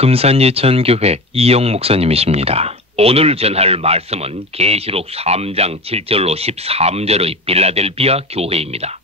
금산예천교회 이영 목사님이십니다. 오늘 전할 말씀은 계시록 3장 7절로 13절의 빌라델비아 교회입니다.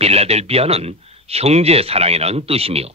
빌라델비아는 형제 사랑이라는 뜻이며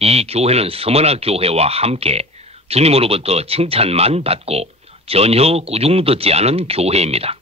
이 교회는 스무나 교회와 함께 주님으로부터 칭찬만 받고 전혀 꾸중 듣지 않은 교회입니다.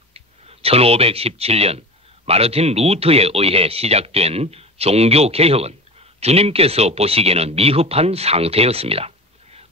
1517년 마르틴 루터에 의해 시작된 종교개혁은 주님께서 보시기에는 미흡한 상태였습니다.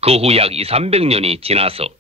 그 후 약 200~300년이 지나서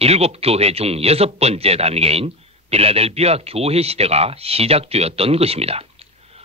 7교회 중 6번째 단계인 빌라델비아 교회 시대가 시작되었던 것입니다.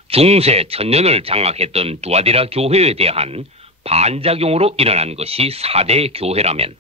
중세 천년을 장악했던 두아디라 교회에 대한 반작용으로 일어난 것이 4대 교회라면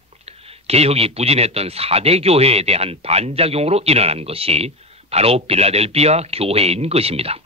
개혁이 부진했던 4대 교회에 대한 반작용으로 일어난 것이 바로 빌라델비아 교회인 것입니다.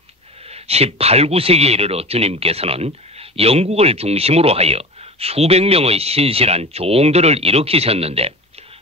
18, 9세기에 이르러 주님께서는 영국을 중심으로 하여 수백 명의 신실한 종들을 일으키셨는데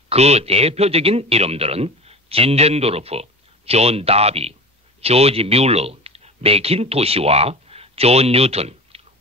그 대표적인 이름들은 진젠도르프, 존 다비, 조지 뮬러, 맥킨토시와 존 뉴턴,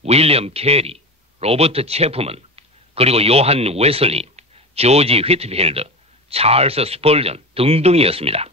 윌리엄 캐리, 로버트 체프먼, 그리고 요한 웨슬리, 조지 휘트필드, 찰스 스펄전 등등이었습니다.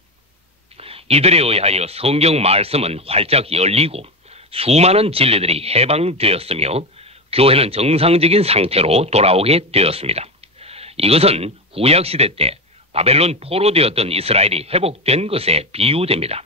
이들에 의하여 성경 말씀은 활짝 열리고 수많은 진리들이 해방되었으며 교회는 정상적인 상태로 돌아오게 되었습니다. 이것은 구약시대 때 바벨론 포로되었던 이스라엘이 회복된 것에 비유됩니다.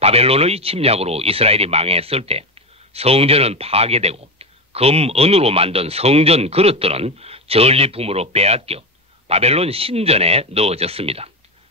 바벨론의 침략으로 이스라엘이 망했을 때 성전은 파괴되고 금, 은으로 만든 성전 그릇들은 전리품으로 빼앗겨 바벨론 신전에 넣어졌습니다.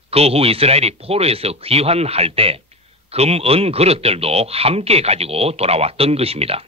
그 후 이스라엘이 포로에서 귀환할 때 금, 은 그릇들도 함께 가지고 돌아왔던 것입니다.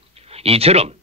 이처럼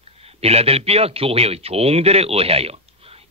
빌라델비아 교회의 종들에 의하여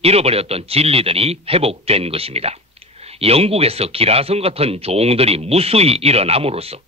잃어버렸던 진리들이 회복된 것입니다. 영국에서 기라성 같은 종들이 무수히 일어남으로써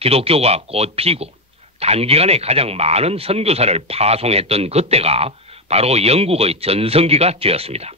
기독교가 꽃피고 단기간에 가장 많은 선교사를 파송했던 그때가 바로 영국의 전성기가 되었습니다.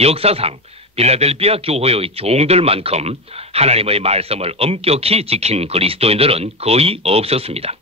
역사상 빌라델비아 교회의 종들만큼 하나님의 말씀을 엄격히 지킨 그리스도인들은 거의 없었습니다.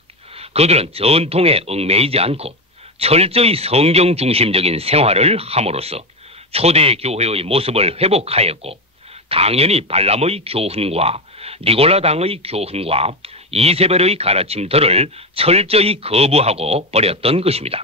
그들은 전통에 얽매이지 않고 철저히 성경 중심적인 생활을 함으로써 초대 교회의 모습을 회복하였고 당연히 발람의 교훈과 니골라당의 교훈과 이세벨의 가르침들을 철저히 거부하고 버렸던 것입니다.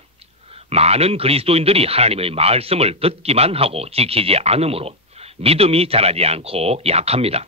많은 그리스도인들이 하나님의 말씀을 듣기만 하고 지키지 않으므로 믿음이 자라지 않고 약합니다.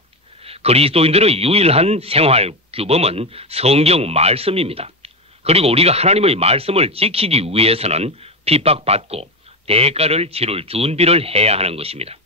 그리스도인들의 유일한 생활 규범은 성경 말씀입니다. 그리고 우리가 하나님의 말씀을 지키기 위해서는 핍박받고 대가를 치를 준비를 해야 하는 것입니다.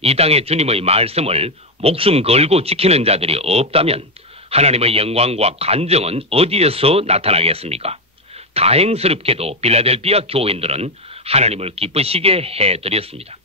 이 땅에 주님의 말씀을 목숨 걸고 지키는 자들이 없다면 하나님의 영광과 간정은 어디에서 나타나겠습니까? 다행스럽게도 빌라델비아 교인들은 하나님을 기쁘시게 해드렸습니다.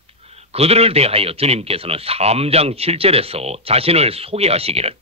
그들을 대하여 주님께서는 3장 7절에서 자신을 소개하시기를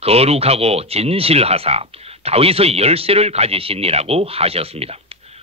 거룩하고 진실하사 다윗의 열쇠를 가지시니라고 하셨습니다.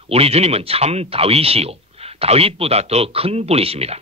우리 주님은 참 다윗이요 다윗보다 더 큰 분이십니다.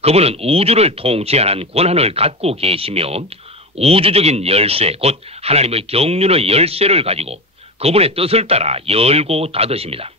그분은 우주를 통치하는 권한을 갖고 계시며 우주적인 열쇠 곧 하나님의 경륜의 열쇠를 가지고 그분의 뜻을 따라 열고 닫으십니다.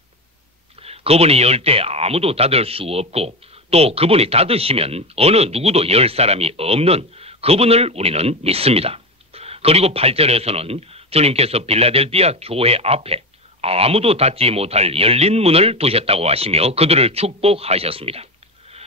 그분이 열 때 아무도 닫을 수 없고 또 그분이 닫으시면 어느 누구도 열 사람이 없는 그분을 우리는 믿습니다. 그리고 8절에서는 주님께서 빌라델비아 교회 앞에 아무도 닫지 못할 열린 문을 두셨다고 하시며 그들을 축복하셨습니다.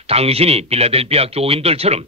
당신이 빌라델비아 교인들처럼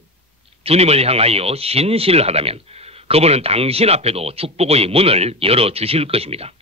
주님을 향하여 신실하다면 그분은 당신 앞에도 축복의 문을 열어주실 것입니다.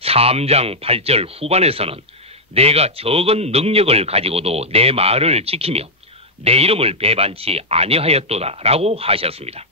3장 8절 후반에서는 내가 적은 능력을 가지고도 내 말을 지키며 내 이름을 배반치 아니하였도다 라고 하셨습니다.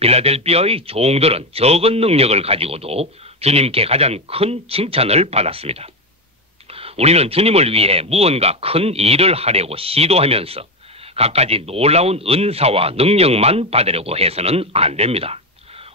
빌라델비아의 종들은 적은 능력을 가지고도 주님께 가장 큰 칭찬을 받았습니다. 우리는 주님을 위해 무언가 큰 일을 하려고 시도하면서 갖가지 놀라운 은사와 능력만 받으려고 해서는 안 됩니다.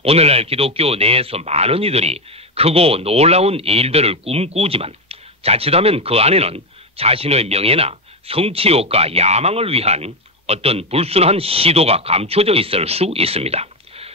오늘날 기독교 내에서 많은 이들이 크고 놀라운 일들을 꿈꾸지만 자칫하면 그 안에는 자신의 명예나 성취욕과 야망을 위한 어떤 불순한 시도가 감춰져 있을 수 있습니다.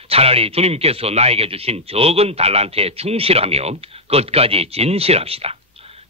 차라리 주님께서 나에게 주신 적은 달란트에 충실하며 끝까지 진실합시다.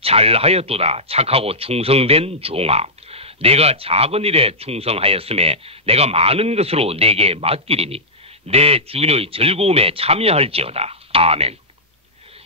잘하였도다 착하고 충성된 종아, 내가 작은 일에 충성하였음에 내가 많은 것으로 내게 맡기리니 내 주인의 즐거움에 참여할지어다. 아멘.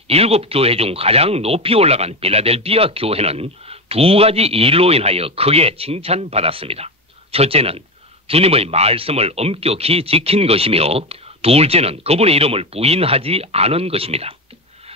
7교회 중 가장 높이 올라간 빌라델비아 교회는 2가지 일로 인하여 크게 칭찬받았습니다. 첫째는 주님의 말씀을 엄격히 지킨 것이며, 둘째는 그분의 이름을 부인하지 않은 것입니다.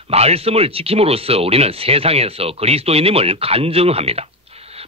말씀을 지킴으로써 우리는 세상에서 그리스도인임을 간증합니다.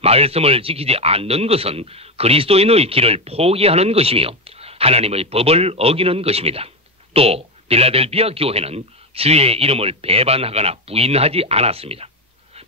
말씀을 지키지 않는 것은 그리스도인의 길을 포기하는 것이며 하나님의 법을 어기는 것입니다. 또 빌라델비아 교회는 주의 이름을 배반하거나 부인하지 않았습니다.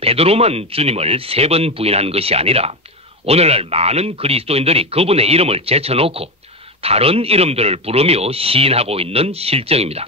베드로만 주님을 3번 부인한 것이 아니라 오늘날 많은 그리스도인들이 그분의 이름을 제쳐놓고 다른 이름들을 부르며 시인하고 있는 실정입니다.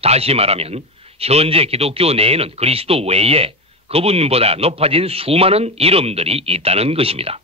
다시 말하면 현재 기독교 내에는 그리스도 외에 그분보다 높아진 수많은 이름들이 있다는 것입니다.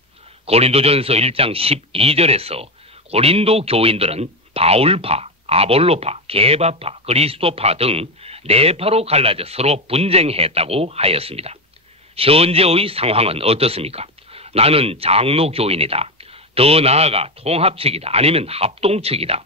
고린도전서 1장 12절에서 고린도 교인들은 바울파, 아볼로파, 게바파, 그리스도파 등 4파로 갈라져 서로 분쟁했다고 하였습니다. 현재의 상황은 어떻습니까? 나는 장로교인이다. 더 나아가 통합측이다. 아니면 합동측이다.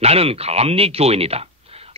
나는 감리교인이다.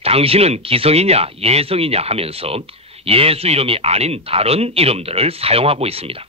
당신은 기성이냐 예성이냐 하면서 예수 이름이 아닌 다른 이름들을 사용하고 있습니다.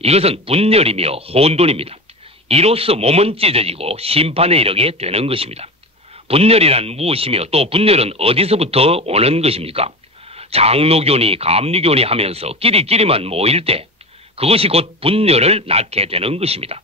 이것은 분열이며 혼돈입니다. 이로써 몸은 찢어지고 심판에 이르게 되는 것입니다. 분열이란 무엇이며 또 분열은 어디서부터 오는 것입니까? 장로교니 감리교니 하면서 끼리끼리만 모일 때 그것이 곧 분열을 낳게 되는 것입니다.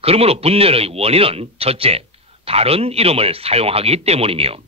그러므로 분열의 원인은 첫째, 다른 이름을 사용하기 때문이며,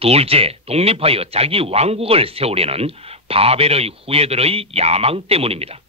둘째, 독립하여 자기 왕국을 세우려는 바벨의 후예들의 야망 때문입니다.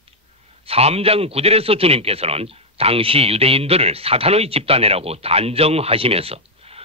3장 9절에서 주님께서는 당시 유대인들을 사탄의 집단이라고 단정하시면서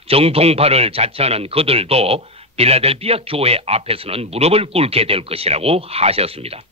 정통파를 자처하는 그들도 빌라델비아 교회 앞에서는 무릎을 꿇게 될 것이라고 하셨습니다.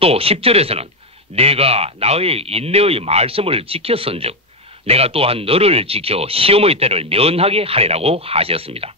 또 10절에서는 내가 나의 인내의 말씀을 지켰은즉 내가 또한 너를 지켜 시험의 때를 면하게 하리라고 하셨습니다.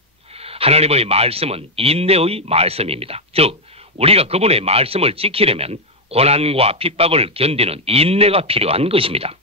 하나님의 말씀은 인내의 말씀입니다. 즉 우리가 그분의 말씀을 지키려면 고난과 핍박을 견디는 인내가 필요한 것입니다.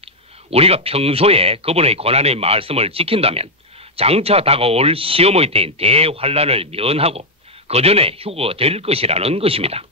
우리가 평소에 그분의 고난의 말씀을 지킨다면 장차 다가올 시험의 때인 대환란을 면하고 그 전에 휴거될 것이라는 것입니다.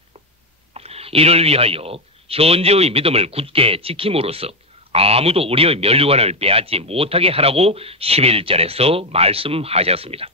이를 위하여 현재의 믿음을 굳게 지킴으로써 아무도 우리의 면류관을 빼앗지 못하게 하라고 11절에서 말씀하셨습니다.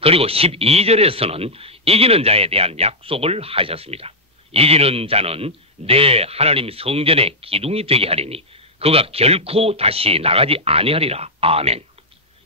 그리고 12절에서는 이기는 자에 대한 약속을 하셨습니다. 이기는 자는 내 하나님 성전의 기둥이 되게 하리니 그가 결코 다시 나가지 아니하리라. 아멘.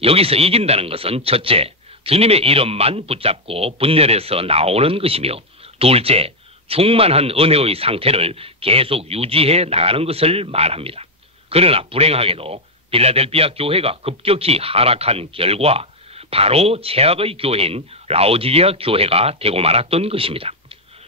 여기서 이긴다는 것은 첫째, 주님의 이름만 붙잡고 분열해서 나오는 것이며, 둘째, 충만한 은혜의 상태를 계속 유지해 나가는 것을 말합니다. 그러나 불행하게도 빌라델비아 교회가 급격히 하락한 결과 바로 최악의 교회인 라오디게아 교회가 되고 말았던 것입니다.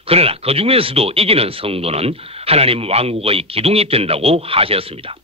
그러나 그 중에서도 이기는 성도는 하나님 왕국의 기둥이 된다고 하셨습니다.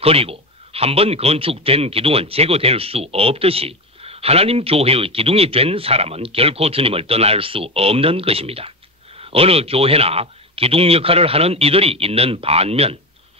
그리고 한번 건축된 기둥은 제거될 수 없듯이 하나님 교회의 기둥이 된 사람은 결코 주님을 떠날 수 없는 것입니다. 어느 교회나 기둥 역할을 하는 이들이 있는 반면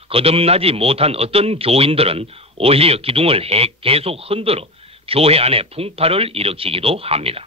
거듭나지 못한 어떤 교인들은 오히려 기둥을 계속 흔들어 교회 안에 풍파를 일으키기도 합니다.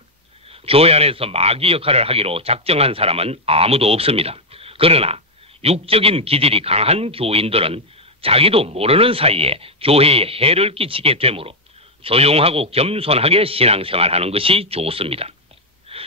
교회 안에서 마귀 역할을 하기로 작정한 사람은 아무도 없습니다. 그러나 육적인 기질이 강한 교인들은 자기도 모르는 사이에 교회에 해를 끼치게 되므로 조용하고 겸손하게 신앙생활하는 것이 좋습니다.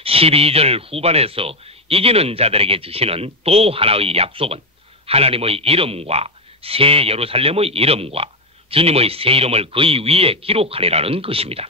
12절 후반에서 이기는 자들에게 주시는 또 하나의 약속은 하나님의 이름과 새 예루살렘의 이름과 주님의 새 이름을 그의 위에 기록하리라는 것입니다.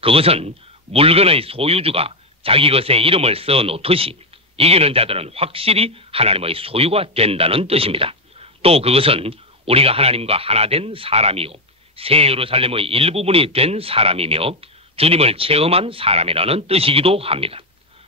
그것은 물건의 소유주가 자기 것에 이름을 써 놓듯이 이기는 자들은 확실히 하나님의 소유가 된다는 뜻입니다. 또 그것은 우리가 하나님과 하나 된 사람이요 새 예루살렘의 일부분이 된 사람이며 주님을 체험한 사람이라는 뜻이기도 합니다.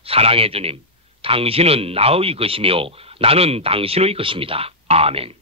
사랑의 주님, 당신은 나의 것이며 나는 당신의 것입니다. 아멘.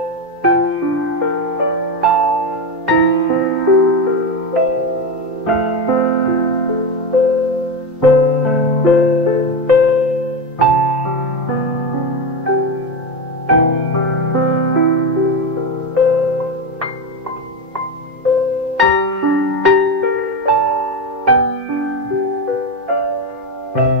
네.